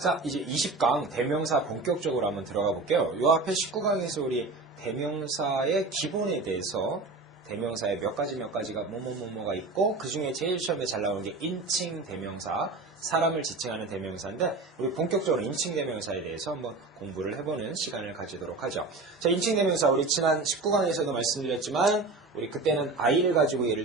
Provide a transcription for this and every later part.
자, 이제 20강 대명사 본격적으로 한번 들어가 볼게요. 요 앞에 19강에서 우리 대명사의 기본에 대해서 대명사의 몇 가지가 뭐뭐뭐뭐가 있고 그 중에 제일 시험에 잘 나오는 게 인칭 대명사, 사람을 지칭하는 대명사인데 우리 본격적으로 인칭 대명사에 대해서 한번 공부를 해보는 시간을 가지도록 하죠. 자, 인칭 대명사 우리 지난 19강에서도 말씀드렸지만 우리 그때는 I를 가지고 예를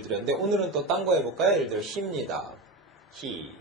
들었는데 오늘은 또 딴 거 해볼까요? 예를 들어 he입니다. he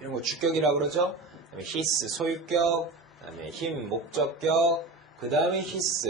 이런 거 주격이라고 그러죠. 그다음에 his 소유격, 그다음에 him 목적격, 그 다음에 his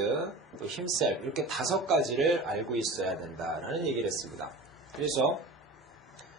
또 himself 이렇게 5가지를 알고 있어야 된다라는 얘기를 했습니다. 그래서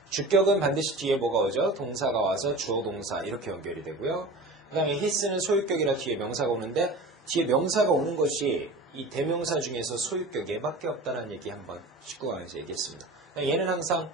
주격은 반드시 뒤에 뭐가 오죠? 동사가 와서 주어 동사 이렇게 연결이 되고요. 그 다음에 his는 소유격이라 뒤에 명사가 오는데 뒤에 명사가 오는 것이 이 대명사 중에서 소유격 얘밖에 없다는 얘기 한번 19강에서 얘기했습니다. 얘는 항상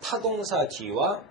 타동사 뒤와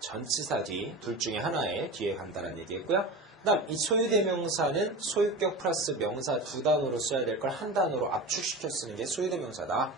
전치사 뒤 둘 중에 하나에 뒤에 간다는 얘기했고요. 그 다음 이 소유대명사는 소유격 플러스 명사 두 단어로 써야 될 걸 한 단어로 압축시켜 쓰는 게 소유대명사다.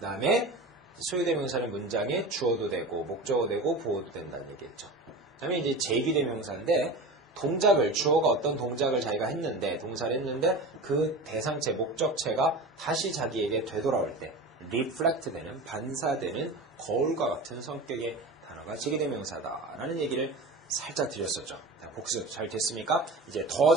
그 다음에 소유대명사는 문장에 주어도 되고 목적어도 되고 보어도 된다는 얘기했죠. 그 다음에 이제 제기대명사인데 동작을 주어가 어떤 동작을 자기가 했는데 동사를 했는데 그 대상체 목적체가 다시 자기에게 되돌아올 때 리플렉트 되는 반사되는 거울과 같은 성격의 단어가 제기대명사다라는 얘기를 살짝 드렸었죠. 복습 잘 됐습니까? 이제 더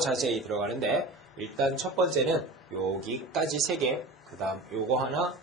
자세히 들어가는데 일단 첫 번째는 여기까지 3개 그 다음 요거 하나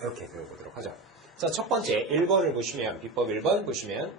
이렇게 배워보도록 하죠. 자, 첫 번째 1번을 보시면 비법 1번 보시면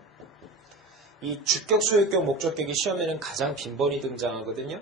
이 주격, 소유격, 목적격이 시험에는 가장 빈번히 등장하거든요.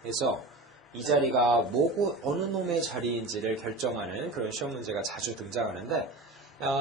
그래서 이 자리가 뭐고 어느 놈의 자리인지를 결정하는 그런 시험 문제가 자주 등장하는데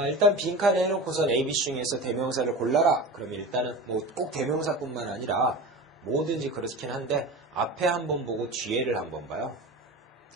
일단 빈칸에 해놓고선 A, B 중에서 대명사를 골라라. 그러면 일단은 뭐 꼭 대명사뿐만 아니라 뭐든지 그렇긴 한데 앞에 한번 보고 뒤에를 한번 봐요.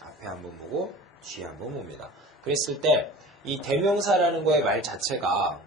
앞에 한번 보고 뒤에 한번 봅니다. 그랬을 때 이 대명사라는 거의 말 자체가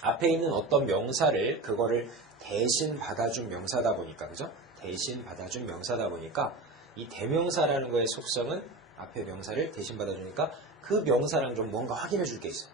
앞에 있는 어떤 명사를 그거를 대신 받아준 명사다 보니까 그죠? 대신 받아준 명사다 보니까 이 대명사라는 거의 속성은 앞에 명사를 대신 받아주니까 그 명사랑 좀 뭔가 확인해 줄 게 있어요.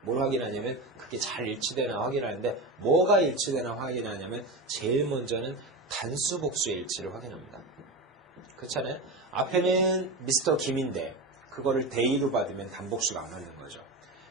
뭘 확인하냐면 그게 잘 일치되나 확인하는데 뭐가 일치되나 확인하냐면 제일 먼저는 단수 복수의 일치를 확인합니다. 그렇잖아요? 앞에는 미스터 김인데 그거를 데이로 받으면 단복수가 안 맞는 거죠.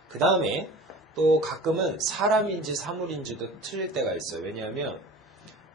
그 다음에 또 가끔은 사람인지 사물인지도 틀릴 때가 있어요. 왜냐하면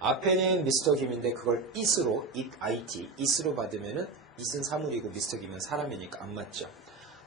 앞에는 미스터 김인데 그걸 it로 it로 받으면은 it은 사물이고 미스터 김은 사람이니까 안 맞죠.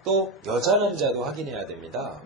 또 여자 남자도 확인해야 됩니다.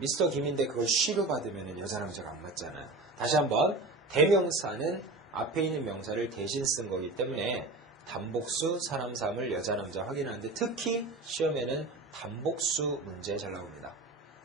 미스터 김인데 그걸 she로 받으면 여자 남자가 안 맞잖아요. 다시 한번 대명사는 앞에 있는 명사를 대신 쓴 거기 때문에 단복수, 사람, 사물, 여자 남자 확인하는데 특히 시험에는 단복수 문제 잘 나옵니다.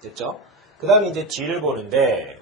됐죠? 그 다음에 이제 뒤를 보는데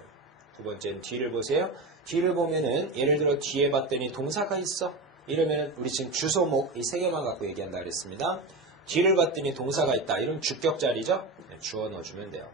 두 번째는 뒤를 보세요. 뒤를 보면은 예를 들어 뒤에 봤더니 동사가 있어. 이러면 우리 지금 주소목 이 3개만 갖고 얘기한다 그랬습니다. 뒤를 봤더니 동사가 있다. 이러면 주격 자리죠? 주어 넣어주면 돼요.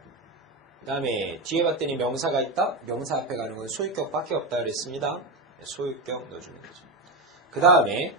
그 다음에 뒤에 봤더니 명사가 있다. 명사 앞에 가는 건 소유격밖에 없다 그랬습니다. 소유격 넣어주면 되죠. 그 다음에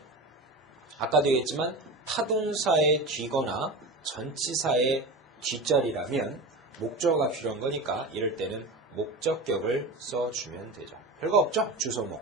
아까도 얘기했지만 타동사의 뒤거나 전치사의 뒷자리라면 목적어가 필요한 거니까 이럴 때는 목적격을 써주면 되죠. 별거 없죠? 주소목.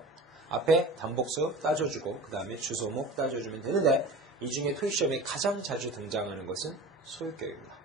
앞에 단복수 따져주고 그 다음에 주소목 따져주면 되는데 이 중에 토익시험에 가장 자주 등장하는 것은 소유격입니다.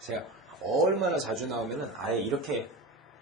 제가 얼마나 자주 나오면은 아예 이렇게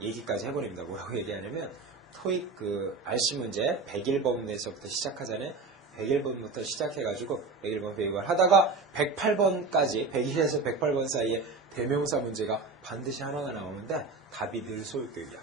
얘기까지 해버립니다. 뭐라고 얘기하냐면 토익 그 RC 문제 101번에서부터 시작하잖아요. 101번부터 시작해가지고 101번, 102번 하다가 108번까지 101에서 108번 사이에 대명사 문제가 반드시 하나가 나오는데 답이 늘 소유격이야.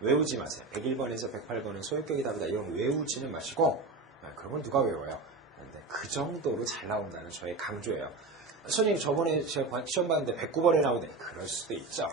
외우지 마세요. 101번에서 108번은 소유격이 답이다. 이런 외우지는 마시고 그런 건 누가 외워요. 근데 그 정도로 잘 나온다는 저의 강조예요. 선생님 저번에 제가 시험 봤는데 109번에 나오네. 그럴 수도 있죠.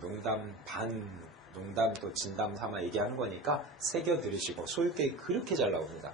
농담 반 농담 또 진담 삼아 얘기하는 거니까 새겨 들으시고 소유격이 그렇게 잘 나옵니다.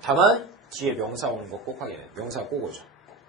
다만 뒤에 명사 오는 거 꼭 확인해요. 명사 꼭 오죠.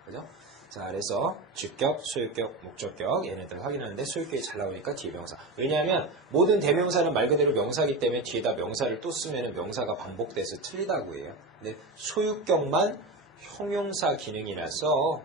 그죠? 자, 그래서 주격, 소유격, 목적격 얘네들 확인하는데 소유격이 잘 나오니까 뒤에 명사. 왜냐하면 모든 대명사는 말 그대로 명사이기 때문에 뒤에다 명사를 또 쓰면 명사가 반복돼서 틀리다고 해요. 근데 소유격만 형용사 기능이라서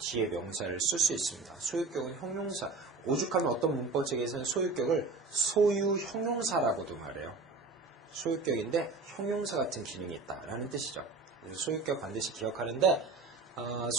뒤에 명사를 쓸 수 있습니다. 소유격은 형용사. 오죽하면 어떤 문법책에서는 소유격을 소유 형용사라고도 말해요. 소유격인데 형용사 같은 기능이 있다라는 뜻이죠. 소유격 반드시 기억하는데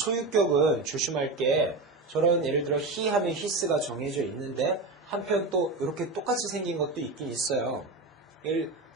소유격은 조심할 게 저런 예를 들어 he 하면 his가 정해져 있는데 한편 또 이렇게 똑같이 생긴 것도 있긴 있어요.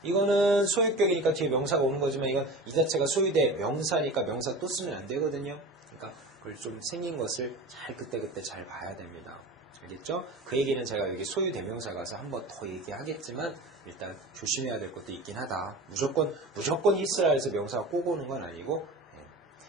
이거는 소유격이니까 뒤에 명사가 오는 거지만 이건 이 자체가 소유대 명사니까 명사 또 쓰면 안 되거든요. 그러니까 그걸 좀 생긴 것을 잘 그때그때 잘 봐야 됩니다. 알겠죠? 그 얘기는 제가 여기 소유대명사 가서 한번 더 얘기하겠지만 일단 조심해야 될 것도 있긴 하다. 무조건 히스라 해서 명사가 꼭 오는 건 아니고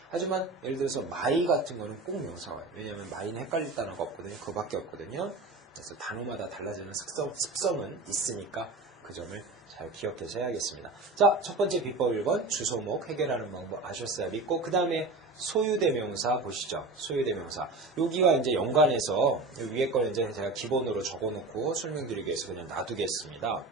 하지만 예를 들어서 마이 같은 거는 꼭 명사가 와요. 왜냐하면 마이는 헷갈릴 단어가 없거든요. 그거밖에 없거든요. 그래서 단어마다 달라지는 습성은 있으니까 그 점을 잘 기억해서 해야겠습니다. 자, 첫 번째 비법 1번 주소목 해결하는 방법 아셨어야 믿고 그 다음에 소유대명사 보시죠. 소유대명사. 여기와 이제 연관해서 위에 걸 이제 제가 기본으로 적어놓고 설명드리기 위해서 그냥 놔두겠습니다.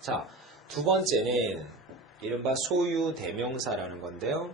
자, 두 번째는 이른바 소유대명사라는 건데요.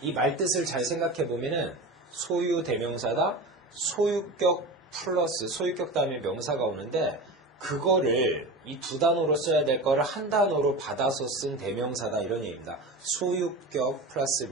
이 말뜻을 잘 생각해 보면은 소유대명사다. 소유격 플러스 소유격 다음에 명사가 오는데 그거를 이 두 단어로 써야 될 거를 한 단어로 받아서 쓴 대명사다 이런 얘기입니다. 소유격 플러스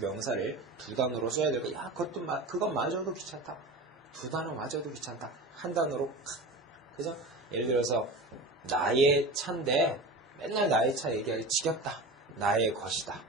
명사를 두 단어로 써야 될 거. 야, 그건 마저도 귀찮다. 두 단어 마저도 귀찮다. 한 단어로 그죠? 예를 들어서 나의 차인데 맨날 나의 차 얘기하기 지겹다. 나의 것이다.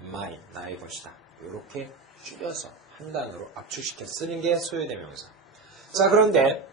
mine, 나의 것이다. 이렇게 줄여서 한 단어로 압축시켜 쓰는 게 소유대명사. 자, 그런데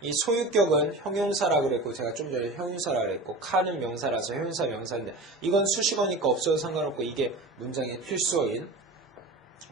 이 소유격은 형용사라고 그랬고 제가 좀 전에 형용사라고 그랬고 카는 명사라서 형용사 명사인데 이건 수식어니까 없어도 상관없고 이게 문장의 필수어인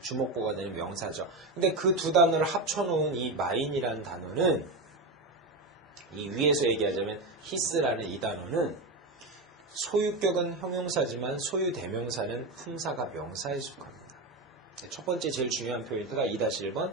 주목보가 되는 명사죠. 근데 그 두 단어를 합쳐놓은 이 mine이라는 단어는 이 위에서 얘기하자면 his라는 이 단어는 소유격은 형용사지만 소유대명사는 품사가 명사에 속합니다. 첫 번째 제일 중요한 포인트가 2-1번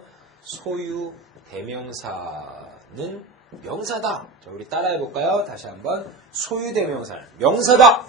소유대명사는 명사다. 자, 우리 따라해볼까요? 다시 한번 소유대명사는 명사다.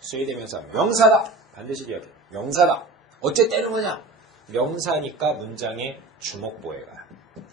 소유대명사 명사다. 반드시 기억해. 명사다. 어째 때는 거냐? 명사니까 문장에 주목보에 가요.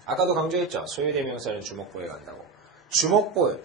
아까도 강조했죠. 소유대명사는 주목보에 간다고. 주목보에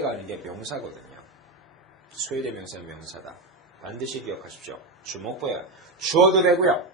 가는 게 명사거든요. 소유대명사는 명사다. 반드시 기억하십시오. 주목보에 가요. 주어도 되고요.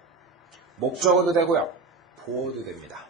목적어도 되고요. 보어도 됩니다.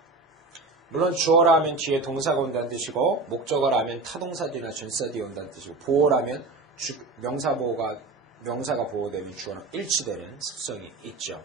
물론 주어라 하면 뒤에 동사가 온다는 뜻이고 목적어라 하면 타동사 뒤나 준사 뒤에 온다는 뜻이고 보어라면 명사가 보호되면 주어랑 일치되는 습성이 있죠.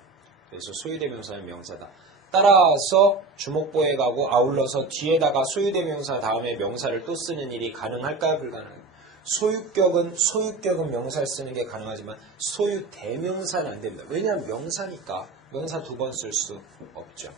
그래서 소유대명사는 명사다. 따라서 주목보에 가고 아울러서 뒤에다가 소유대명사 다음에 명사를 또 쓰는 일이 가능할까요? 불가능할까요? 소유격은 명사를 쓰는 게 가능하지만 소유대명사는 안 됩니다. 왜냐하면 명사니까 명사 두 번 쓸 수 없죠.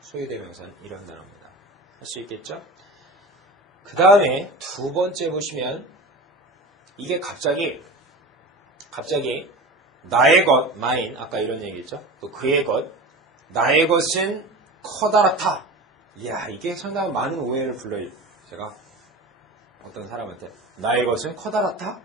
소유대명사는 이런 단어입니다. 할 수 있겠죠? 그 다음에 두 번째 보시면 이게 갑자기 나의 것, mine 아까 이런 얘기했죠? 또 그의 것, 나의 것은 커다랗다. 이야, 이게 상당히 많은 오해를 불러요. 제가 어떤 사람한테 나의 것은 커다랗다?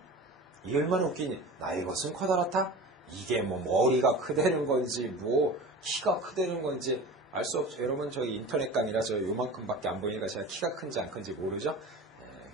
이게 얼마나 웃기니? 나의 것은 커다랗다? 이게 뭐 머리가 크다는 건지 뭐 키가 크다는 건지 알 수 없죠. 여러분 저희 인터넷 강의라서 요만큼밖에 안 보이니까 제가 키가 큰지 안 큰지 모르죠.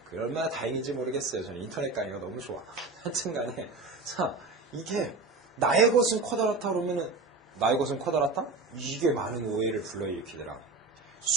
그 얼마나 다행인지 모르겠어요. 저는 인터넷 강의가 너무 좋아. 하여튼 간에 자, 이게 나의 것은 커다랗다 그러면은 나의 것은 커다랗다? 이게 많은 오해를 불러일으키더라.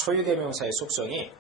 소유대명사의 속성이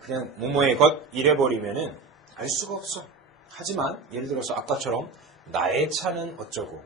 그냥 뭐뭐의 것 이래버리면은 알 수가 없어. 하지만 예를 들어서 아까처럼 나의 차는 어쩌고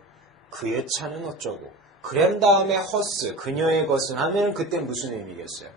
그의 차는 어쩌고 그런 다음에 허스 그녀의 것은 하면 그때 무슨 의미겠어요?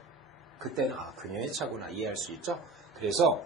그때는 그녀의 차구나 이해할 수 있죠? 그래서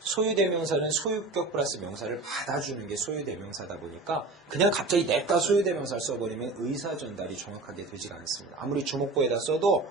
소유대명사는 소유격 플러스 명사를 받아주는 게 소유대명사다 보니까 그냥 갑자기 내가 소유대명사를 써버리면 의사 전달이 정확하게 되지가 않습니다. 아무리 주목보에다 써도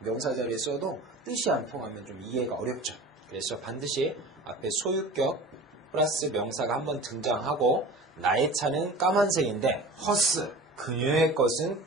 명사 자리에 써도 뜻이 안 통하면 좀 이해가 어렵죠. 그래서 반드시 앞에 소유격 플러스 명사가 한번 등장하고 나의 차는 까만색인데 허스 그녀의 것은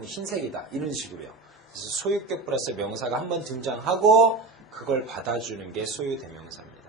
흰색이다 이런 식으로요. 그래서 소유격 플러스 명사가 한번 등장하고 그걸 받아주는 게 소유대명사입니다.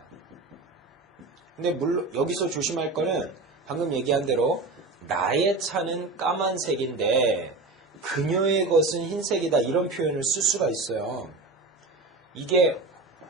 근데 물론 여기서 조심할 거는 방금 얘기한 대로 나의 차는 까만색인데 그녀의 것은 흰색이다 이런 표현을 쓸 수가 있어요. 이게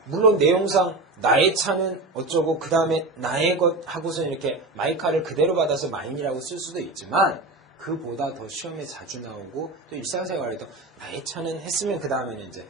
물론 내용상 나의 차는 어쩌고 그 다음에 나의 것 하고서 이렇게 마이카를 그대로 받아서 마인이라고 쓸 수도 있지만 그보다 더 시험에 자주 나오고 또 일상생활에도 나의 차는 했으면 그 다음에는 이제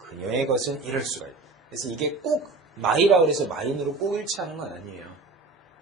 그녀의 것은 이럴 수가 있어요. 그래서 이게 꼭 마이라고 해서 마인으로 꼭 일치하는 건 아니에요.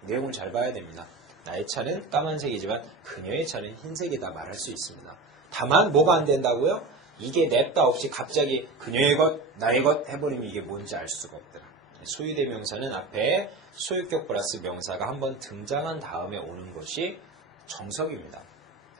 내용을 잘 봐야 됩니다. 나의 차는 까만색이지만 그녀의 차는 흰색이다 말할 수 있습니다. 다만 뭐가 안 된다고요? 이게 냅다 없이 갑자기 그녀의 것, 나의 것 해버리면 이게 뭔지 알 수가 없더라. 소유대명사는 앞에 소유격 플러스 명사가 한번 등장한 다음에 오는 것이 정석입니다.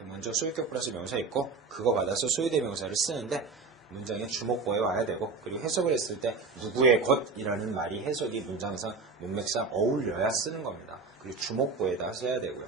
먼저 소유격 플러스 명사 있고 그거 받아서 소유대명사를 쓰는데 문장에 주목보에 와야 되고 그리고 해석을 했을 때 누구의 것이라는 말이 해석이 문장상 문맥상 어울려야 쓰는 겁니다. 그리고 주목보에다 써야 되고요.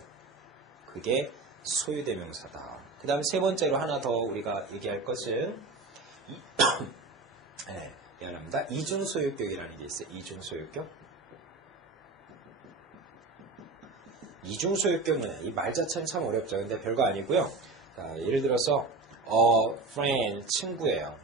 그게 소유대명사다. 그 다음에 세 번째로 하나 더 우리가 얘기할 것은 네, 미안합니다. 이중소유격이라는 게 있어요. 이중소유격. 이중소유격은 이 말 자체는 참 어렵죠. 근데 별거 아니고요. 자, 예를 들어서 a friend, 친구예요.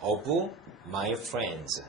of my friends.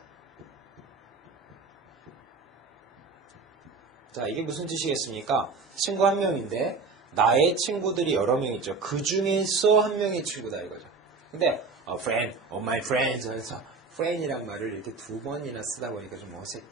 자, 이게 무슨 뜻이겠습니까? 친구 한 명인데 나의 친구들이 여러 명 있죠. 그 중에서 한 명의 친구다 이거죠. 근데 a friend, of my friends 해서 friend이란 말을 이렇게 두 번이나 쓰다 보니까 좀 어색해.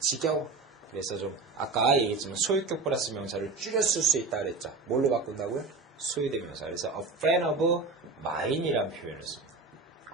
지겨워. 그래서 좀 아까 얘기했지만 소유격 플러스 명사를 줄여 쓸 수 있다 그랬죠. 뭘로 바꾼다고요? 소유대명사. 그래서 a friend of mine이란 표현을 씁니다.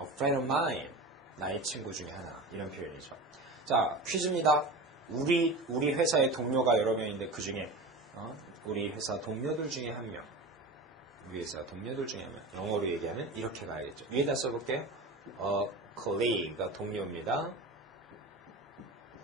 a friend of mine. 나의 친구 중에 하나. 이런 표현이죠. 자, 퀴즈입니다. 우리 회사의 동료가 여러 명인데 그 중에 우리 회사 동료들 중에 한 명. 우리 회사 동료들 중에 한 명. 영어로 얘기하면 이렇게 가야겠죠. 위에다 써볼게요. colleague가 동료입니다.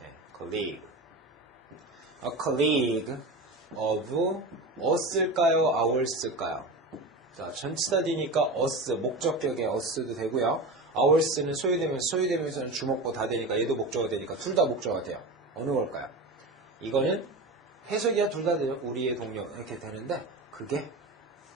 네, colleague. A colleague of us일까요? ours일까요? 자, 전치사디니까 us, 목적격의 us도 되고요. ours는 소유되면서는 주목보 다 되니까 얘도 목적어 되니까 둘 다 목적어가 돼요. 어느 걸까요? 이거는 해석이야 둘 다 되죠. 우리의 동료 이렇게 되는데 그게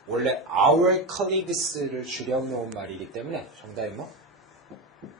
원래 our colleagues를 줄여놓은 말이기 때문에 정답이 뭐?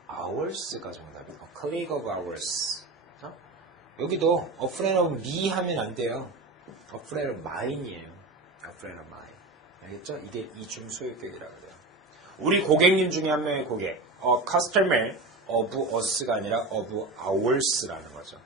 ours가 정답이에요. A colleague of ours. 여기도 a friend of me 하면 안 돼요. a friend of mine이에요. a friend of mine. 알겠죠? 이게 이중소유격이라고 해요. 우리 고객님 중에 한 명의 고객. a customer of us가 아니라 of ours라는 거죠.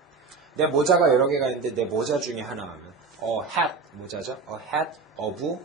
내 모자가 여러 개가 있는데 내 모자 중에 하나 하면 a hat 모자죠. a hat of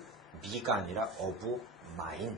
me가 아니라 of mine.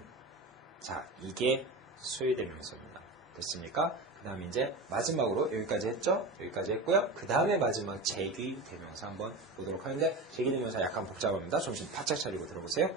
자, 이게 소유대명사입니다. 됐습니까? 그 다음에 이제 마지막으로 여기까지 했죠? 여기까지 했고요. 그 다음에 마지막 제기대명사 한번 보도록 하는데 제기대명사 약간 복잡합니다. 정신 바짝 차리고 들어보세요.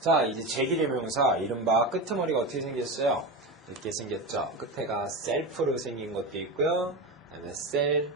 자, 이제 제기대명사 이른바 끄트머리가 어떻게 생겼어요? 이렇게 생겼죠. 끝에가 셀프로 생긴 것도 있고요. 그 다음에 셀프즈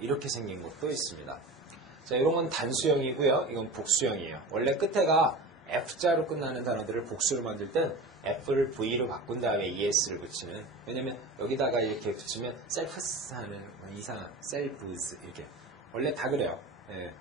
이렇게 생긴 것도 있습니다. 자, 이런 건 단수형이고요. 이건 복수형이에요. 원래 끝에가 F자로 끝나는 단어들을 복수로 만들 땐 F를 V로 바꾼 다음에 ES를 붙이는. 왜냐면 여기다가 이렇게 붙이면 셀프스 하는 이상한 셀프스 이렇게. 원래 다 그래요. 예.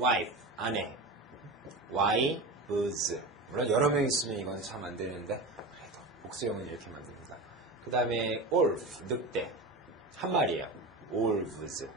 wife, 아내. wives. 물론 여러 명 있으면 이건 참 안 되는데 그래도 복수형은 이렇게 만듭니다. 그 다음에 wolf, 늑대. 한 마리예요. wolves.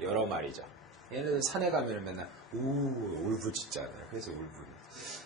여러 마리죠. 얘네들 산에 가면 맨날 울부짖잖아요. 그래서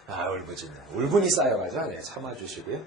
울부짖네. 울분이 쌓여가죠. 네, 참아주시고요.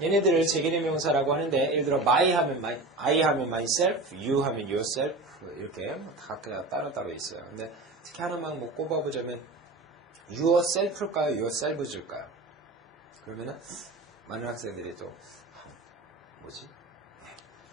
얘네들을 제기대명사라고 하는데 예를 들어 I 하면 myself, you 하면 yourself 이렇게 다 그냥 따로따로 있어요. 근데 특히 하나만 뭐 꼽아보자면 yourself일까요? yourselves일까요? 그러면은 많은 학생들이 또 뭐지?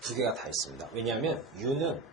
두 개가 다 있습니다. 왜냐하면 you는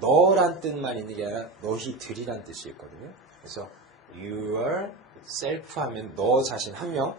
너란 뜻만 있는 게 아니라 너희들이란 뜻이 있거든요. 그래서 yourself 하면 너 자신 한 명,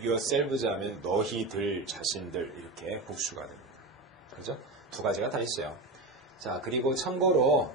yourselves 하면 너희들 자신들 이렇게 복수가 됩니다. 그죠? 두 가지가 다 있어요. 자, 그리고 참고로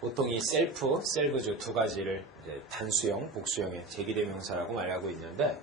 보통 이 selves 두 가지를 이제 단수형, 복수형의 제기대명사라고 말하고 있는데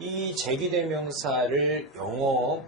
이 제기대명사를 영어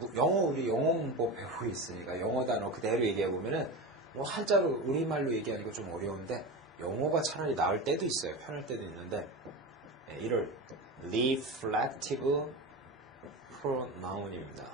우리 영어 문법 배우고 있으니까 영어 단어 그대로 얘기해 보면은 뭐 한자로 우리말로 얘기하니까 좀 어려운데 영어가 차라리 나을 때도 있어요. 편할 때도 있는데 이를 reflective pronoun입니다.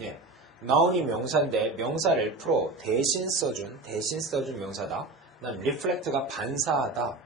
예, noun이 명사인데 명사를 pro 대신 써준 명사다. 난 reflect가 반사하다.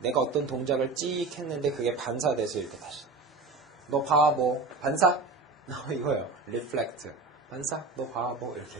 내가 어떤 동작을 찍 했는데 그게 반사돼서 이렇게 다시 너 바보 반사? 이거요. reflect 반사? 너 바보 이렇게.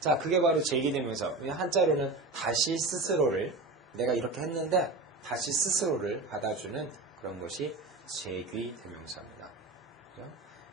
자, 그게 바로 제기대명사. 한자로는 다시 스스로를 내가 이렇게 했는데 다시 스스로를 받아주는 그런 것이 제기대명사입니다. 그죠?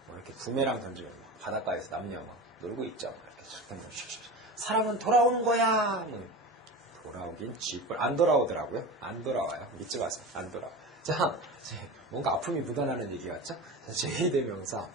뭐 이렇게 부메랑 던지면 바닷가에서 남녀 막 놀고 있죠. 이렇게 사랑은 돌아오는 거야. 돌아오긴 쥐뿔. 안 돌아오더라고요. 안 돌아와요. 믿지 마세요. 안 돌아와. 자, 뭔가 아픔이 묻어나는 얘기 같죠? 제기대명사.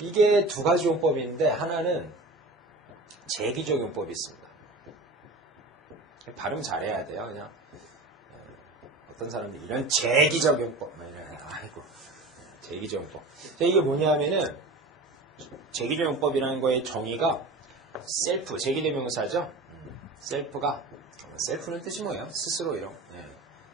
이게 두 가지 용법인데 하나는 제기적 용법이 있습니다. 발음 잘해야 돼요. 그냥 어떤 사람들이 이런 제기적 용법. 아이고, 제기적 용법. 이게 뭐냐면은 제기적 용법이라는 거의 정의가 셀프, 제기대명사죠. 셀프는 뜻이 뭐예요? 스스로요. 네.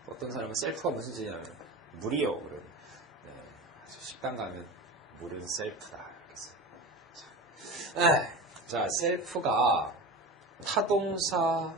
어떤 사람은 셀프가 무슨 뜻이냐면 물이요. 그런. 네. 식당 가면 물은 셀프다. 네. 자, 셀프가 타동사나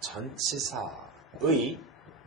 전치사의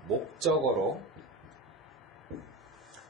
목적어로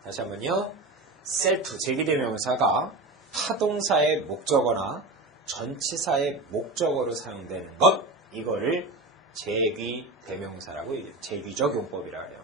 다시 한번요. 셀프, 제기대명사가 타동사의 목적어나 전치사의 목적어로 사용되는 것, 이거를 제기대명사라고 얘기해요. 제기적 용법이라고 해요.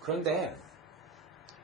그런데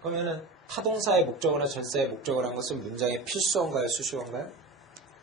그러면은 타동사의 목적어나 전치사의 목적어라는 것은 문장의 필수어인가요? 수식어인가요?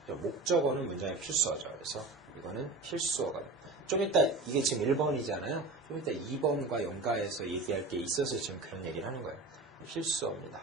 목적어는 문장의 필수어죠. 그래서 이거는 필수어거든요. 좀 이따 이게 지금 1번이잖아요. 좀 이따 2번과 연가해서 얘기할 게 있어서 지금 그런 얘기를 하는 거예요. 필수어입니다.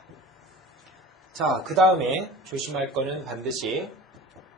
자, 그 다음에 조심할 거는 반드시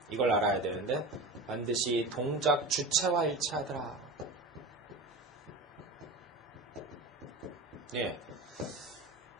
이걸 알아야 되는데 반드시 동작 주체와 일치하더라. 예.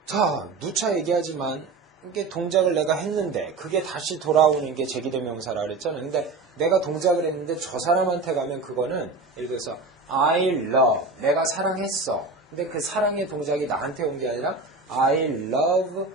자, 누차 얘기하지만 이게 동작을 내가 했는데 그게 다시 돌아오는 게 제기대명사라 그랬잖아요. 근데 내가 동작을 했는데 저 사람한테 가면 그거는 예를 들어서 I love, 내가 사랑했어. 근데 그 사랑의 동작이 나한테 온 게 아니라 I love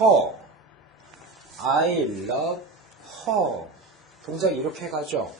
her. I love her. 동작이 이렇게 가죠.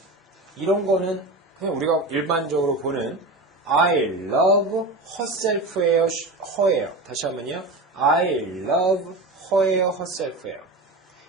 이런 거는 그냥 우리가 일반적으로 보는 I love herself예요, her예요. 다시 한번요. I love her예요, herself예요.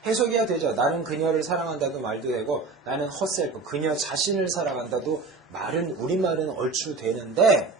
해석이야 되죠. 나는 그녀를 사랑한다도 말도 되고 나는 herself, 그녀 자신을 사랑한다도 말은 우리말은 얼추 되는데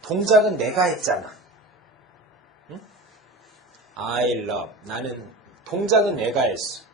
동작은 내가 했잖아. 응? I love, 나는 동작은 내가 했어.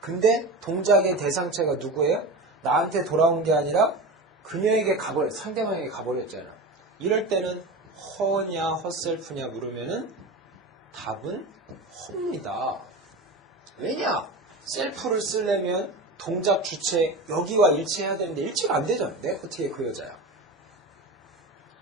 근데 동작의 대상체가 누구예요? 나한테 돌아온 게 아니라 그녀에게 가버려, 상대방에게 가버렸잖아. 이럴 때는 her냐 herself냐 물으면은 답은 her입니다. 왜냐? 셀프를 쓰려면 동작 주체 여기와 일치해야 되는데 일치가 안 되잖아. 내가 어떻게 그 여자야?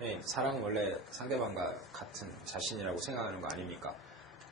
네, 사랑은 원래 상대방과 같은 자신이라고 생각하는 거 아닙니까?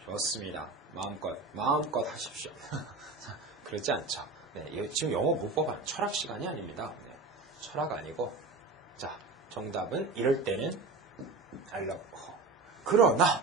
좋습니다. 마음껏 하십시오. 그렇지 않죠. 네, 지금 영어 문법 철학 시간이 아닙니다. 네, 철학 아니고 자, 정답은 이럴 때는 I love her. 그러나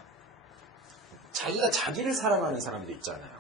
자기가 자기를 사랑하는 사람도 있잖아요.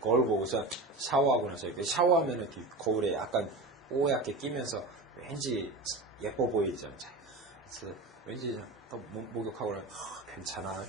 거울 보고서 샤워하고 나서 이렇게 샤워하면 이렇게 거울에 약간 뽀얗게 끼면서 왠지 예뻐 보이죠. 그래서 왠지 또 목욕하고 나면 괜찮아.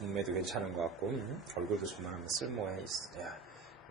몸매도 괜찮은 것 같고 얼굴도 저만하면 쓸모해.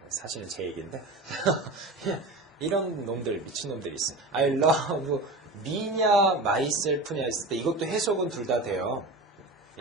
사실은 제 얘기인데 이런 놈들 미친놈들이 있어요. I love me냐 myself냐 했을 때 이것도 해석은 둘 다 돼요.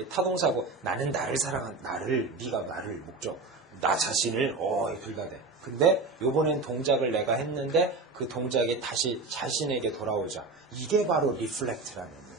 타동사고 나는 나를 사랑한 나를 네가 나를 목적 나 자신을 둘 다 돼. 근데 요번엔 동작을 내가 했는데 그 동작이 다시 자신에게 돌아오자. 이게 바로 리플렉트라는 거예요.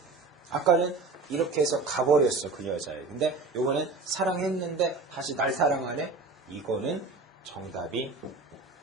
아까는 이렇게 해서 가버렸어 그 여자애. 근데 요번엔 사랑했는데 다시 날 사랑하네. 이거는 정답이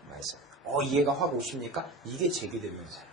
맞아요. 이해가 확 오십니까? 이게 제기대명사예요.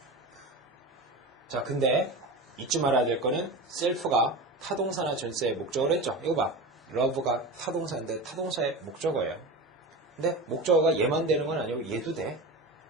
자, 근데 잊지 말아야 될 거는 셀프가 타동사나 전세의 목적어를 했죠. 이거 봐. love가 타동사인데 타동사의 목적어예요. 근데 목적어가 얘만 되는 건 아니고 얘도 돼.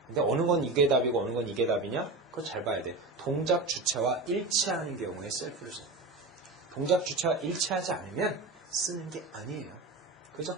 근데 어느 건 이게 답이고 어느 건 이게 답이냐? 그거 잘 봐야 돼. 동작 주체와 일치하는 경우에 셀프를 써. 동작 주체와 일치하지 않으면 쓰는 게 아니에요. 그죠?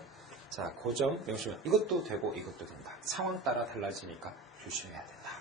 자, 그 점 명심해. 이것도 되고 이것도 된다. 상황 따라 달라지니까 조심해야 된다.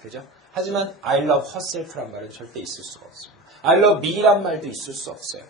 그죠? 하지만 I love herself란 말은 절대 있을 수가 없습니다. I love me란 말도 있을 수 없어요.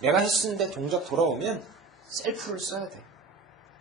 내가 했는데 동작 돌아오면 셀프를 써야 돼.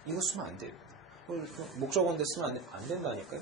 이거 쓰면 안 돼요. 목적어인데 쓰면 안 된다니까요.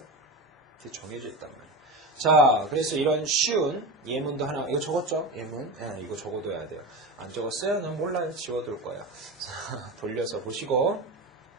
이렇게 정해져 있단 말이에요. 자, 그래서 이런 쉬운 예문도 하나, 이거 적었죠? 예문? 네, 이거 적어둬야 돼요. 안 적었어요? 난 몰라요. 지워둘 거야. 자, 돌려서 보시고,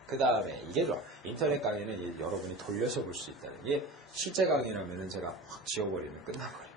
그 다음에 이게 좋아. 인터넷 강의는 여러분이 돌려서 볼 수 있다는. 이게 실제 강의라면은 제가 확 지워버리면 끝나버려요.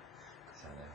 그렇잖아요.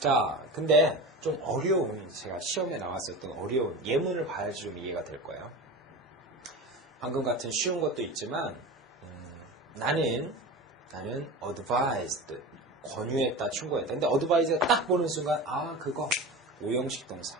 자, 근데 좀 어려운, 제가 시험에 나왔었던 어려운 예문을 봐야지 좀 이해가 될 거예요. 방금 같은 쉬운 것도 있지만 나는 advised, 권유했다, 충고했다. 근데 advise가 딱 보는 순간 그거 오형식 동사.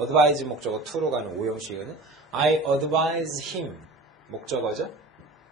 advise 목적어 to로 가는 오형식은 I advise him 목적어죠.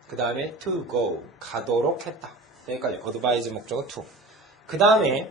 그 다음에 to go 가도록 했다. 여기까지 advise 목적어 to. 그 다음에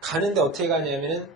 가는데 어떻게 가냐면은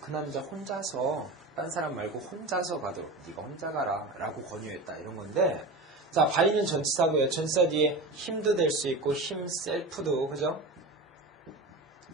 그 남자 혼자서 딴 사람 말고 혼자서 가도록 네가 혼자 가라 라고 권유했다 이런 건데 자 by는 전치사고요. 전치사 뒤에 힘도 될 수 있고 힘 셀프도 그죠?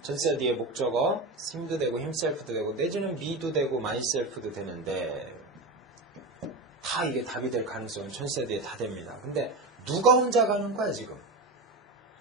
전치사 뒤에 목적어 힘도 되고 힘 셀프도 되고 내지는 me도 되고 myself도 되는데 다 이게 답이 될 가능성은 전치사 뒤에 다 됩니다. 근데 누가 혼자 가는 거야 지금?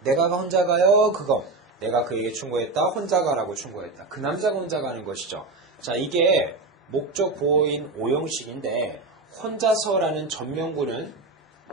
내가 혼자 가요? 그거 내가 그에게 충고했다. 혼자 가라고 충고했다. 그 남자가 혼자 가는 것이죠. 자 이게 목적 보호인 오형식인데 혼자서라는 전명구는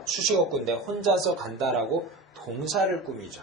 수식어구인데 혼자서 간다라고 동사를 꾸미죠.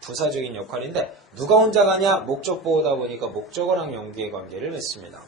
부사적인 역할인데 누가 혼자 가냐? 목적 보호다 보니까 목적어랑 연계의 관계를 맺습니다.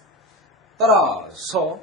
따라서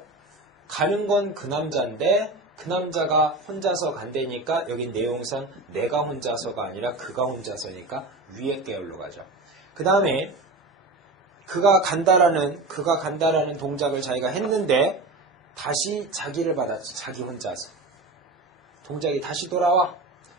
가는 건 그 남자인데 그 남자가 혼자서 간다니까 여긴 내용상 내가 혼자서가 아니라 그가 혼자서니까 위에 계열로 가죠. 그 다음에 그가 간다라는 동작을 자기가 했는데 다시 자기를 받았지. 자기 혼자서. 동작이 다시 돌아와.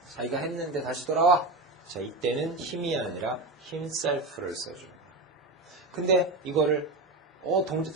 자기가 했는데 다시 돌아와. 자, 이때는 힘이 아니라 himself를 써줍니다. 근데 이거를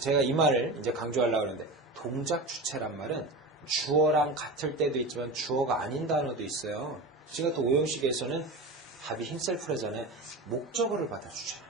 제가 이 말을 이제 강조하려고 하는데 동작 주체란 말은 주어랑 같을 때도 있지만 주어가 아닌 단어도 있어요. 지금 또 오형식에서는 답이 himself라잖아요. 목적어를 받아주잖아요.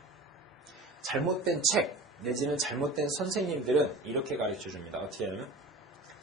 잘못된 책 내지는 잘못된 선생님들은 이렇게 가르쳐줍니다. 어떻게 하냐면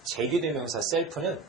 제기대명사 셀프는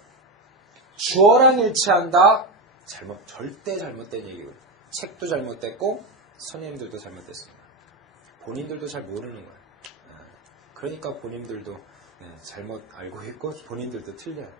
주어랑 일치한다. 절대 잘못된 얘기거든요. 책도 잘못됐고 선생님들도 잘못됐습니다. 본인들도 잘 모르는 거예요. 그러니까 본인들도 잘못 알고 있고 본인들도 틀려요.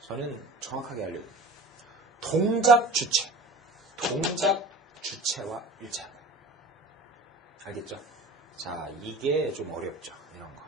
저는 정확하게 알려드려요. 동작 주체와 일치한다. 알겠죠? 자, 이게 좀 어렵죠. 이런 거.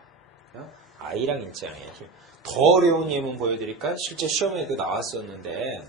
I랑 일치하는 게. 더 어려운 예문 보여드릴까요? 실제 시험에도 나왔었는데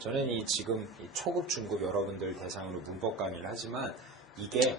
저는 지금 초급, 중급 여러분들 대상으로 문법 강의를 하지만 이게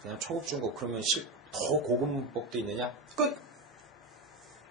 그냥 초급, 중급 그러면 더 고급 문법도 있느냐? 끝!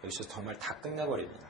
여기서 정말 다 끝나버립니다.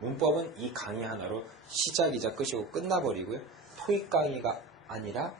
문법은 이 강의 하나로 시작이자 끝이고 끝나버리고요. 토익 강의가 아니라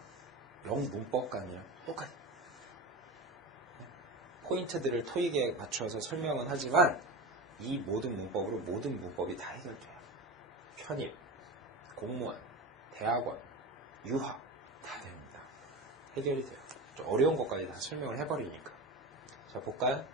문법 강의랑 똑같아요. 포인트들을 토익에 맞춰서 설명은 하지만 이 모든 문법으로 모든 문법이 다 해결돼요. 편입, 공무원, 대학원, 유학 다 됩니다. 해결이 돼요. 좀 어려운 것까지 다 설명을 해버리니까. 자, 볼까요?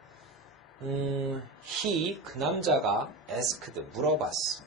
he, 그 남자가 asked, 물어봤어.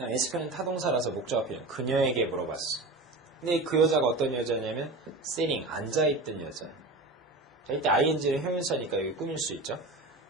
ask는 타동사라서 목적어 표현. 그녀에게 물어봤어. 근데 그 여자가 어떤 여자냐면 sitting, 앉아있던 여자예요. 자, 이때 ing는 형용사니까 여기 꾸밀 수 있죠.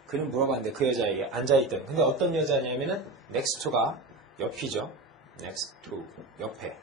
그는 물어봤는데 그 여자에게 앉아있던. 근데 어떤 여자냐면은 next to가 옆이죠. next to, 옆에.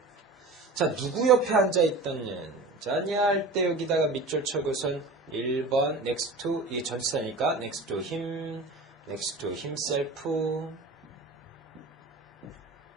자, 누구 옆에 앉아있던 여자냐 할 때 여기다가 밑줄 쳐고선 1번 next to, 이 전치사니까 next to him, next to himself,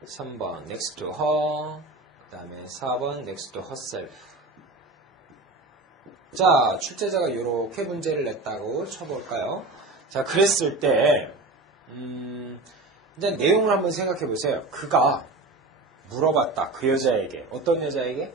3번 next to her, 그 다음에 4번 next to herself. 자, 출제자가 이렇게 문제를 냈다고 쳐볼까요? 자, 그랬을 때 일단 내용을 한번 생각해 보세요. 그가 물어봤다. 그 여자에게. 어떤 여자에게?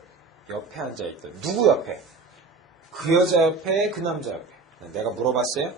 옆에 앉아있던. 누구 옆에? 그 여자 옆에, 그 남자 옆에. 내가 물어봤어요?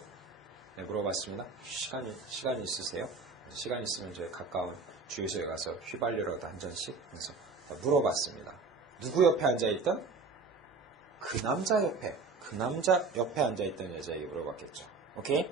네, 물어봤습니다. 시간이 있으세요? 시간 있으면 저희 가까운 주유소에 가서 휘발유라도 한 잔씩 해서 물어봤습니다. 누구 옆에 앉아있던? 그 남자 옆에. 그 남자 옆에 앉아있던 여자에게 물어봤겠죠. 오케이?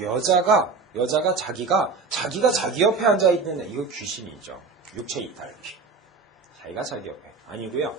여자가 자기가 자기 옆에 앉아있는 애. 이거 귀신이죠. 육체 이탈피. 자기가 자기 옆에. 아니고요.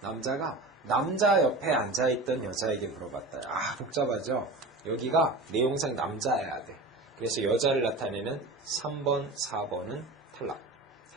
남자가 남자 옆에 앉아있던 여자에게 물어봤다. 아, 복잡하죠? 여기가 내용상 남자여야 돼. 그래서 여자를 나타내는 3번, 4번은 탈락.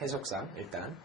해석상 일단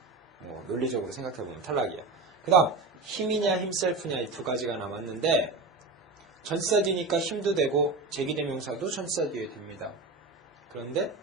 논리적으로 생각해보면 탈락이에요. 그 다음 힘이냐 힘셀프냐 이 두 가지가 남았는데 전치사 뒤니까 힘도 되고 제기대명사도 전치사 뒤에 됩니다. 그런데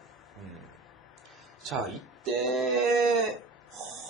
자, 이때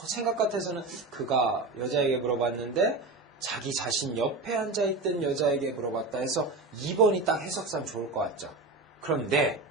생각 같아서는 그가 여자에게 물어봤는데 자기 자신 옆에 앉아있던 여자에게 물어봤다 해서 2번이 딱 해석상 좋을 것 같죠. 그런데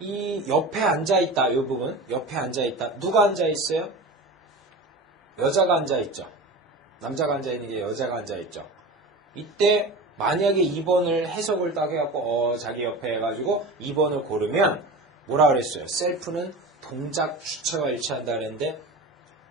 이 옆에 앉아있다 이 부분 옆에 앉아있다 누가 앉아있어요? 여자가 앉아있죠. 남자가 앉아있는 게 여자가 앉아있죠. 이때 만약에 2번을 해석을 딱 해갖고 자기 옆에 해가지고 2번을 고르면 뭐라 그랬어요? 셀프는 동작 주체와 일치한다 그랬는데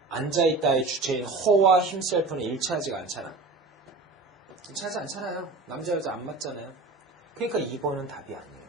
앉아있다의 주체인 허와 힘셀프는 일치하지가 않잖아. 일치하지 않잖아요. 남자 여자 안 맞잖아요. 그러니까 2번은 답이 아니에요.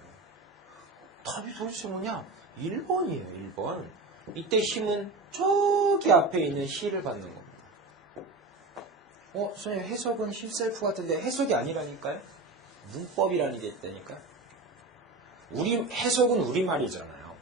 답이 도대체 뭐냐? 1번이에요. 1번. 이때 힘은 저기 앞에 있는 히를 받는 겁니다. 선생님 해석은 힘셀프 같은데 해석이 아니라니까요? 문법이라는 게 있다니까요? 해석은 우리말이잖아요.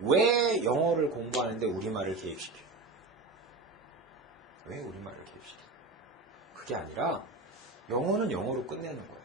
왜 영어를 공부하는데 우리말을 개입시켜요? 왜 우리말을 개입시켜요? 그게 아니라 영어는 영어로 끝내는 거예요.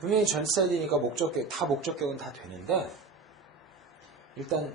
분명히 전치사야 되니까 목적격은 다 되는데 일단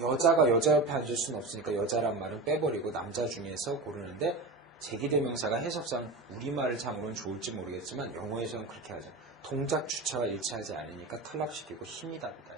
여자가 여자 옆에 앉을 수는 없으니까 여자란 말은 빼버리고 남자 중에서 고르는데 제기대명사가 해석상 우리말을 참으로는 좋을지 모르겠지만 영어에서는 그렇게 하죠. 동작 주체와 일치하지 않으니까 탈락시키고 힘이 답이다.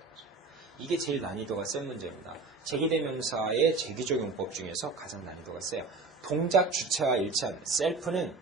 이게 제일 난이도가 센 문제입니다. 제기대명사의 제기적용법 중에서 가장 난이도가 세요. 동작 주체와 일치한 셀프는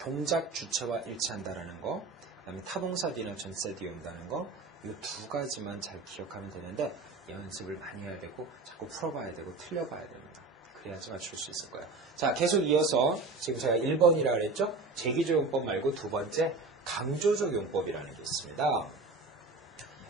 동작 주체와 일치한다라는 거, 그 다음에 타동사 뒤나 전치사 뒤에 온다는 거, 이 두 가지만 잘 기억하면 되는데 연습을 많이 해야 되고 자꾸 풀어봐야 되고 틀려봐야 됩니다. 그래야지 맞출 수 있을 거예요. 자, 계속 이어서 지금 제가 1번이라 그랬죠? 제기적용법 말고 두 번째 강조적용법이라는 게 있습니다.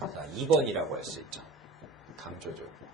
자, 2번이라고 할 수 있죠. 강조적용법.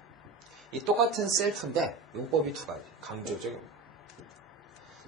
이 똑같은 셀프인데 용법이 두 가지. 강조적용법.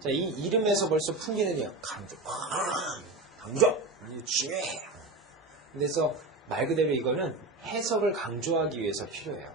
자, 이 이름에서 벌써 풍기는요. 강조. 중요해. 그래서 말 그대로 이거는 해석을 강조하기 위해서 필요해요.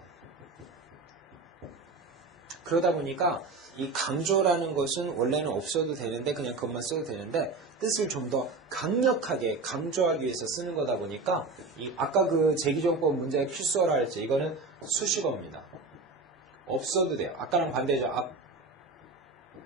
그러다 보니까 이 강조라는 것은 원래는 없어도 되는데 그냥 그것만 써도 되는데 뜻을 좀 더 강력하게 강조하기 위해서 쓰는 거다 보니까 아까 그 제기정법 문제가 필수어라 했죠. 이거는 수식어입니다. 없어도 돼요. 아까랑 반대죠.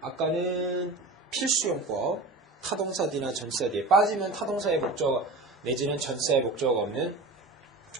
아까는 필수용법 타동사 뒤나 전치사 뒤에 빠지면 타동사의 목적 내지는 전치사의 목적 없는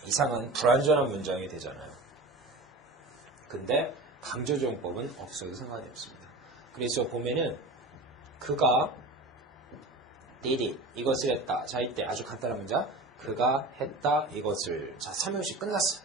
이상한 불완전한 문장이 되잖아요. 근데 강조적용법은 없어도 상관이 없습니다. 그래서 보면은 그가 did it, 이것을 했다. 자, 이때 아주 간단한 문장. 그가 했다 이것을. 자, 3형식 끝났어요.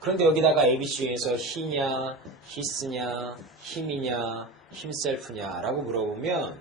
그런데 여기다가 ABC 중에서 he냐, his냐, him이냐, himself냐 라고 물어보면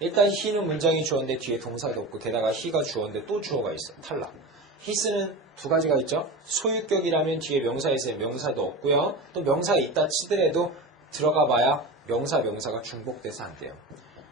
일단 he는 문장이 주어인데 뒤에 동사도 없고 게다가 he가 주어인데 또 주어가 있어. 탈락. his는 두 가지가 있죠. 소유격이라면 뒤에 명사 있어요. 명사도 없고요. 또 명사가 있다 치더라도 들어가 봐야 명사가 중복돼서 안 돼요.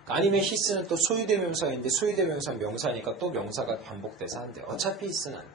아니면 his는 또 소유대명사인데 소유대명사는 명사니까 또 명사가 반복돼서 안 돼요. 어차피 his는 안 돼요.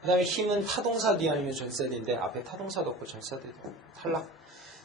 그 다음에 힘은 타동사 뒤 아니면 전치사 뒤인데 앞에 타동사도 없고 전치사 뒤도 탈락.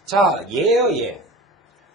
자, 얘요 얘.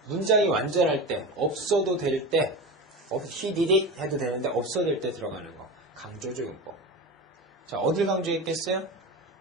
문장이 완전할 때 없어도 될 때 he did it 해도 되는데 없어도 될 때 들어가는 거. 강조적용법. 자, 어딜 강조했겠어요?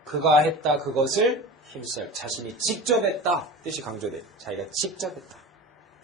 그가 했다 그것을 himself, 자신이 직접 했다 뜻이 강조돼. 자기가 직접 했다.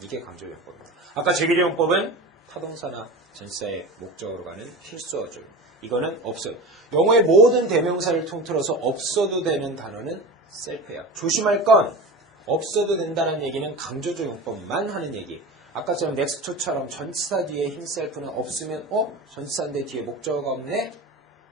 이게 강조용법입니다. 아까 제기대용법은 타동사나 전치사의 목적으로 가는 필수 어조. 이거는 없어요. 영어의 모든 대명사를 통틀어서 없어도 되는 단어는 셀프예요. 조심할 건 없어도 된다는 얘기는 강조조 용법만 하는 얘기. 아까처럼 next to처럼 전치사 뒤에 himself는 없으면 전치사인데 뒤에 목적어가 없네?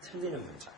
틀리는 문장.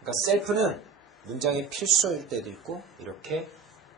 그러니까 self는 문장의 필수일 때도 있고 이렇게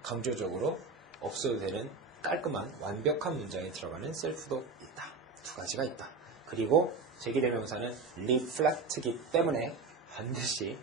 강조적으로 없어도 되는 깔끔한 완벽한 문장에 들어가는 self도 있다. 두 가지가 있다. 그리고 제기대명사는 reflect이기 때문에 반드시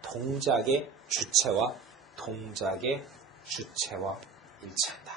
동작의 주체와 일치한다.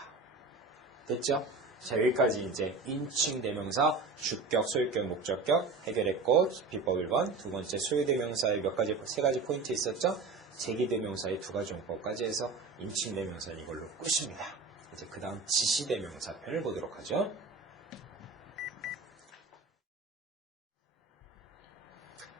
됐죠? 자, 여기까지 이제 인칭대명사, 주격, 소유격, 목적격 해결했고 비법 1번, 두 번째 소유대명사의 세 가지 포인트 있었죠? 제기대명사의 두 가지 용법까지 해서 인칭대명사는 이걸로 끝입니다. 이제 그 다음 지시대명사 편을 보도록 하죠.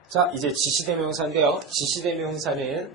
자, 이제 지시대명사인데요. 지시대명사는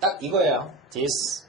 딱 이거예요. this,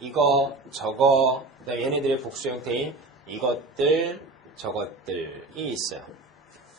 이거, 저거, 그다음에 얘네들의 복수 형태인 이것들, 저것들이 있어요.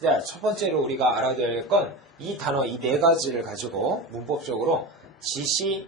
자, 첫 번째로 우리가 알아둬야 할 건 이 단어, 이 네 가지를 가지고 문법적으로 지시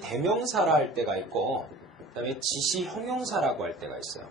대명사라 할 때가 있고, 그 다음에 지시 형용사라고 할 때가 있어요.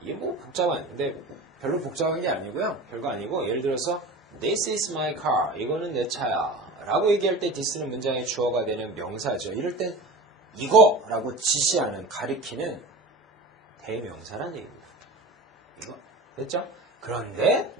이게 뭐 근데 별로 복잡한 게 아니고요. 별거 아니고, 예를 들어서 This is my car. 이거는 내 차야. 라고 얘기할 때 this는 문장의 주어가 되는 명사죠. 이럴 땐 이거라고 지시하는, 가리키는 대명사란 얘기입니다. 이거 됐죠? 그런데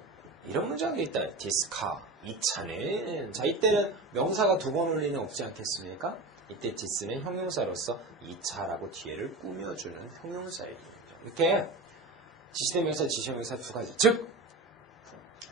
이런 문장도 있다. This car. 이 차는. 자, 이때는 명사가 두 번 올 리는 없지 않겠습니까? 이때 this는 형용사로서 이 차라고 뒤에를 꾸며주는 형용사입니다. 이렇게 지시대명사, 지시형용사 두 가지. 즉,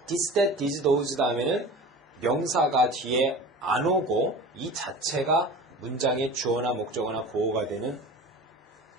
this, that, these, those 다음에는 명사가 뒤에 안 오고 이 자체가 문장의 주어나 목적어나 보호가 되는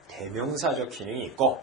대명사적 기능이 있고,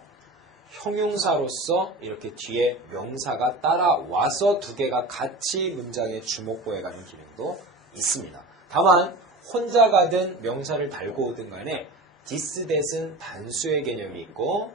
형용사로서 이렇게 뒤에 명사가 따라와서 두 개가 같이 문장의 주목보에 가는 기능도 있습니다. 다만 혼자 가든 명사를 달고 오든 간에 this, that은 단수의 개념이 있고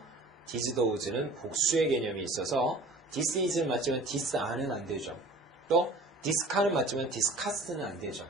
these, those는 복수의 개념이 있어서 this is는 맞지만 this are는 안 되죠. 또 this can은 맞지만 this can't는 안 되죠.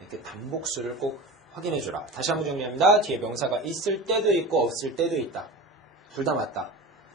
이렇게 단복수를 꼭 확인해주라. 다시 한번 정리합니다. 뒤에 명사가 있을 때도 있고 없을 때도 있다. 둘 다 맞다.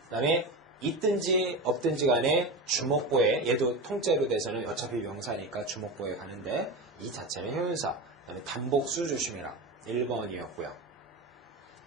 그 다음에 있든지 없든지 간에 주목보에, 얘도 통째로 돼서는 어차피 명사니까 주목보에 가는데 이 자체는 형용사. 그 다음에 단복수 조심해라. 1번이었고요.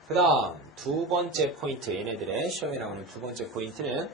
그 다음 두 번째 포인트, 얘네들의 시험에 나오는 두 번째 포인트는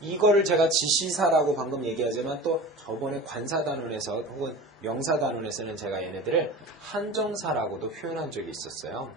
이거를 제가 지시사라고 방금 얘기하지만 또 저번에 관사단원에서 혹은 명사단원에서는 제가 얘네들을 한정사라고도 표현한 적이 있었어요.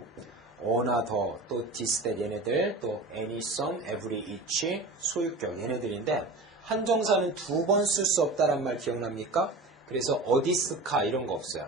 어나 더, 또 this, that 얘네들, 또 any, some, every, each, 소유격 얘네들인데 한정사는 두 번 쓸 수 없다란 말 기억납니까? 그래서 어디스카 이런 거 없어요.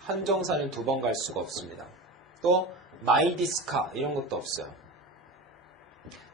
한정사는 두 번 갈 수가 없습니다. 또 my dis카 이런 것도 없어요.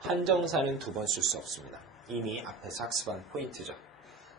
한정사는 두 번 쓸 수 없습니다. 이미 앞에서 학습한 포인트죠.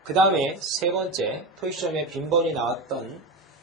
그 다음에 세 번째, 토익시험에 빈번히 나왔던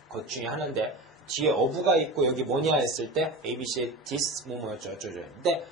것 중에 하나인데 뒤에 어부가 있고 여기 뭐냐 했을 때 ABC의 this, 뭐뭐였죠, 어쩌죠. 근데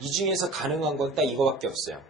이 중에서 가능한 건 딱 이거밖에 없어요.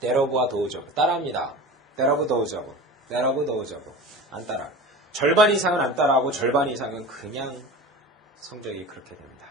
that of와 those of. 따라합니다. that of, those of. that of, those of. 안 따라. 절반 이상은 안 따라하고 절반 이상은 그냥 성적이 그렇게 됩니다.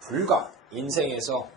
불과 인생에서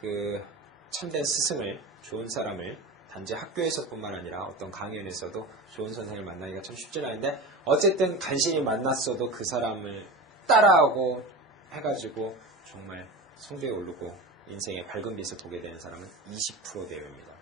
그 참된 스승을, 좋은 사람을 단지 학교에서뿐만 아니라 어떤 강연에서도 좋은 선생님을 만나기가 참 쉽지는 않은데 어쨌든 간신히 만났어도 그 사람을 따라하고 해가지고 정말 성적이 오르고 인생의 밝은 빛을 보게 되는 사람은 20% 대회입니다.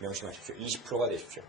명심하십시오. 20%가 되십시오.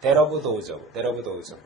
that of, those of, that of, those of.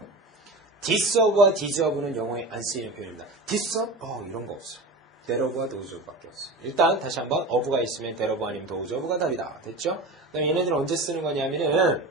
this of와 these of는 영어에 안 쓰이는 표현입니다. this of? 이런 거 없어. that of와 those of 밖에 없어. 일단 다시 한번 of가 있으면 that of 아니면 those of가 답이다. 됐죠? 그다음 얘네들은 언제 쓰는 거냐면은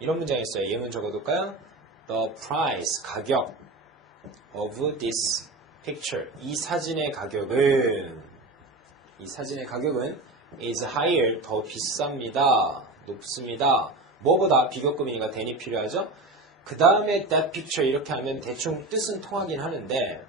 이런 문장이 있어요. 예문 적어둘까요? The price, 가격 of this picture. 이 사진의 가격은 is higher, 더 비쌉니다. 높습니다. 뭐보다 비교급이니까 than이 필요하죠. 그 다음에 that picture 이렇게 하면 대충 뜻은 통하긴 하는데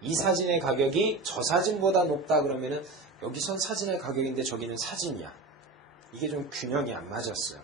이 사진의 가격이 저 사진보다 높다 그러면은 여기선 사진의 가격인데 저기는 사진이야. 이게 좀 균형이 안 맞았어요.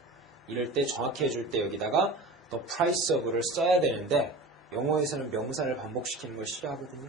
이럴 때 정확히 해줄 때 여기다가 더 price of를 써야 되는데 영어에서는 명사를 반복시키는 걸 싫어하거든요.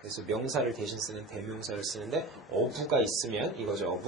그래서 명사를 대신 쓰는 대명사를 쓰는데 of가 있으면 이거죠.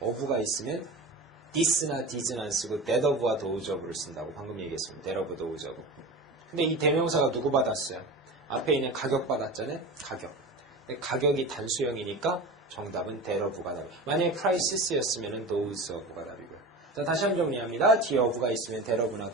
of가 있으면 this나 this는 안 쓰고 that of와 those of를 쓴다고 방금 얘기했습니다. that of, those of. 근데 이 대명사가 누구 받았어요? 앞에 있는 가격 받았잖아요. 가격. 근데 가격이 단수형이니까 정답은 that of가 답이에요. 만약에 prices였으면 those of가 답이고요. 자, 다시 한번 정리합니다. the of가 있으면 that of나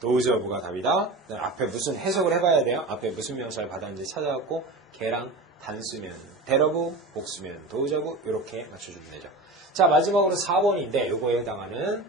those of가 답이다. 앞에 무슨 해석을 해봐야 돼요. 앞에 무슨 명사를 받았는지 찾아갖고 걔랑 단수면 that of, 복수면 those of 이렇게 맞춰주면 되죠. 자, 마지막으로 4번인데 요거에 해당하는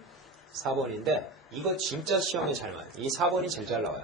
4번인데 이거 진짜 시험에 잘 맞아요. 이 4번이 제일 잘 나와요.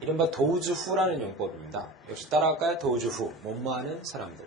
이른바 those who라는 용법입니다. 역시 따라할까요? those who. 뭐뭐하는 사람들.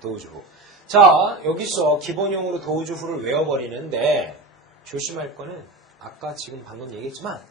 those who. 자, 여기서 기본용으로 those who를 외워버리는데 조심할 거는 아까 지금 방금 얘기했지만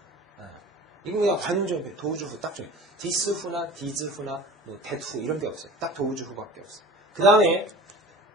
이거 그냥 관용적인 those who 딱 정해. this who나 these who나 뭐 that who 이런 게 없어요. 딱 those who밖에 없어요. 그 다음에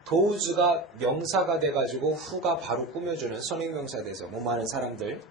those가 명사가 돼가지고 who가 바로 꾸며주는 선행명사가 돼서 뭐뭐하는 사람들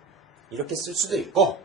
이렇게 쓸 수도 있고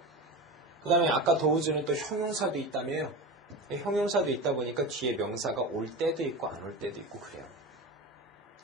그 다음에 아까 those는 또 형용사도 있다며요. 형용사도 있다 보니까 뒤에 명사가 올 때도 있고 안 올 때도 있고 그래요.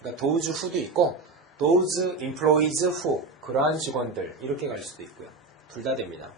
그러니까 those who도 있고 those employees who 그러한 직원들 이렇게 갈 수도 있고요. 둘 다 됩니다.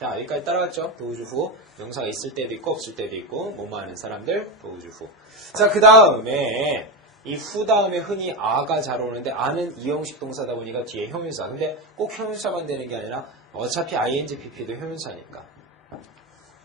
자, 여기까지 따라갔죠? those who 명사가 있을 때도 있고 없을 때도 있고 뭐뭐하는 사람들 those who. 자, 그 다음에 이 who 다음에 흔히 a가 잘 오는데 a는 이형식 동사다 보니까 뒤에 형용사. 근데 꼭 형용사만 되는 게 아니라 어차피 ing, pp도 형용사니까.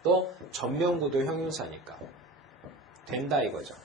또 전명구도 형용사니까. 된다 이거죠.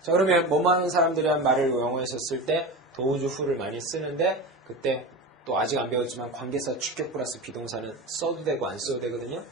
자, 그러면 뭐뭐하는 사람들이란 말을 영어에서 쓸 때 those who를 많이 쓰는데 그때 또 아직 안 배웠지만 관계사 주격 플러스 비동사는 써도 되고 안 써도 되거든요.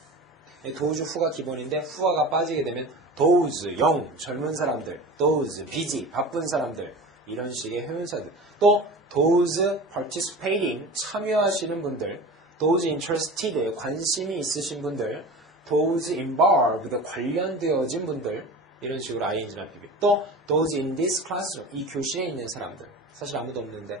those who가 기본인데 who가 빠지게 되면 those, 영, 젊은 사람들, those, busy, 바쁜 사람들 이런 식의 형용사들. 또 those participating, 참여하시는 분들, those interested, 관심이 있으신 분들, those involved, 관련되어진 분들 이런 식으로 ing나 pp. 또 those in this classroom, 이 교실에 있는 사람들. 사실 아무도 없는데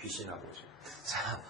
귀신하고 오죠. 자,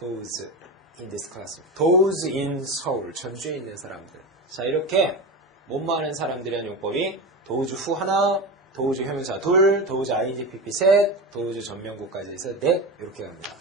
those in this classroom, those in 서울, 전주에 있는 사람들. 자, 이렇게 뭐뭐하는 사람들이라는 용법이 those who 하나, those 형용사 둘, those ing, pp 셋, those 전명구까지 해서 넷 이렇게 갑니다.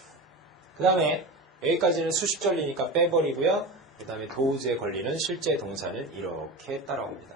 그 다음에 여기까지는 수식절리니까 빼버리고요. 그 다음에 those에 걸리는 실제 동사는 이렇게 따라옵니다.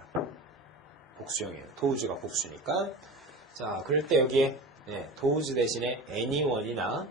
복수형이에요. those가 복수니까. 자, 그럴 때 여기에 those 대신에 anyone이나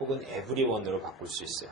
혹은 everyone으로 바꿀 수 있어요.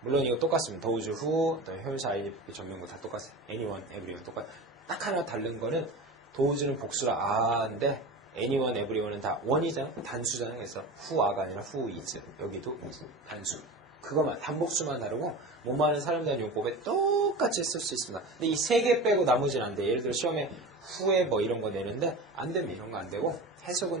물론 이거 똑같습니다. those who, 형용사 ing, pp 전명구 다 똑같아요. anyone, everyone 똑같아요. 딱 하나 다른 거는 those는 복수라 a인데 anyone, everyone은 다 one이잖아요. 단수잖아요. 그래서 who a가 아니라 who is. 여기도 is. 단수. 그것만 단복수만 다르고 뭐뭐하는 사람들의 용법에 똑같이 쓸 수 있습니다. 근데 이 세 개 빼고 나머지는 안 돼. 예를 들어 시험에 who에 뭐 이런 거 내는데 안 되면 이런 거 안 되고 해석은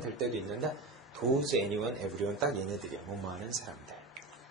될 때도 있는데 those, anyone, everyone 딱 얘네들이야. 뭐뭐하는 사람들.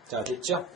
자, 됐죠?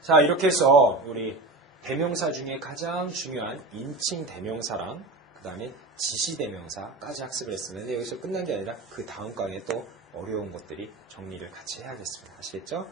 자, 이렇게 해서 우리 대명사 중에 가장 중요한 인칭 대명사랑 그 다음에 지시 대명사까지 학습을 했었는데 여기서 끝난 게 아니라 그 다음 강의에 또 어려운 것들이 정리를 같이 해야겠습니다. 아시겠죠?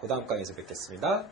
그 다음 강의에서 뵙겠습니다.